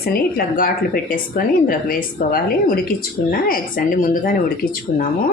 ఎగ్స్ని ఇట్లా ఘాట్లు పెట్టేసుకొని ఇందులోకి వేసుకోవాలి. ఉడికించుకున్న ఎగ్స్ అండి, ముందుగానే ఉడికించుకున్నాము.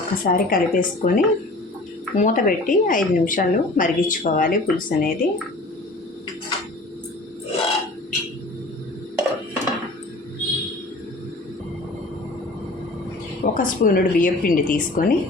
ఒకసారి కలిపేసుకొని మూత పెట్టి 5 నిమిషాలు మరిగించుకోవాలి పులుసు అనేది. ఒక స్పూనుడు బియ్యం పిండి తీసుకొని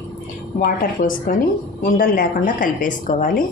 వాటర్ పోసుకొని ఉండలు లేకుండా కలిపేసుకోవాలి.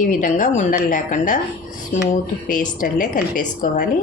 ఈ విధంగా ఉండలు లేకుండా స్మూత్ పేస్ట్ అల్లే కలిపేసుకోవాలి.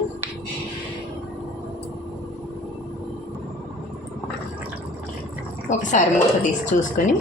ఒకసారి మూత తీసి చూసుకొని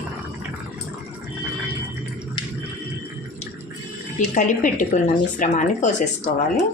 ఈ కలిపి పెట్టుకున్న మిశ్రమాన్ని పోసేసుకోవాలి.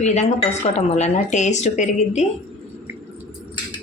ఈ విధంగా పోసుకోవటం వలన టేస్ట్ పెరిగిద్ది,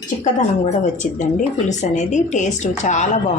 చిక్కదనం కూడా వచ్చిద్దండి. పులుసు అనేది టేస్ట్ చాలా బాగుంది.